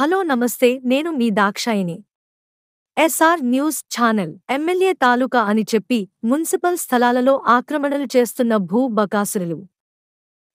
Hello నమస్తే నేను మీ Dakshayini. SR news channel MLA తాలూకా అని చెప్పి మున్సిపల్ స్థలాలలో ఆక్రమణలు చేస్తున్న భూ బకాసురులు.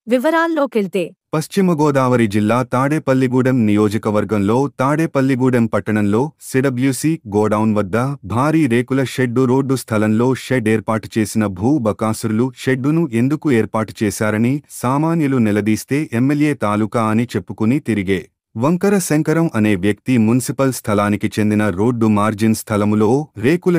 వివరాల్లోకెళ్తే పశ్చిమ గోదావరి జిల్లా తాడేపల్లిగూడెం నియోజకవర్గంలో తాడేపల్లిగూడెం పట్టణంలో సిడబ్ల్యూసి గోడౌన్ వద్ద భారీ రేకుల షెడ్డు రోడ్డు స్థలంలో షెడ్ ఏర్పాటు చేసిన భూ బకాసురులు షెడ్డును ఎందుకు ఏర్పాటు చేశారని సామాన్యులు నిలదీస్తే ఎమ్మెల్యే తాలూకా అని చెప్పుకుని తిరిగే వంకర శంకరం అనే వ్యక్తి మున్సిపల్ స్థలానికి చెందిన రోడ్డు మార్జిన్ స్థలములో రేకుల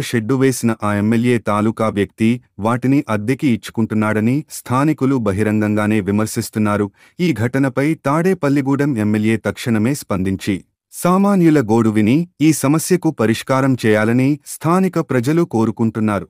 షెడ్డు వేసిన ఆ ఎమ్మెల్యే తాలూకా వ్యక్తి వాటిని అద్దెకి ఇచ్చుకుంటున్నాడని స్థానికులు బహిరంగంగానే విమర్శిస్తున్నారు. ఈ ఘటనపై తాడేపల్లిగూడెం ఎమ్మెల్యే తక్షణమే స్పందించి సామాన్యుల గోడు విని ఈ సమస్యకు పరిష్కారం చేయాలని స్థానిక ప్రజలు కోరుకుంటున్నారు.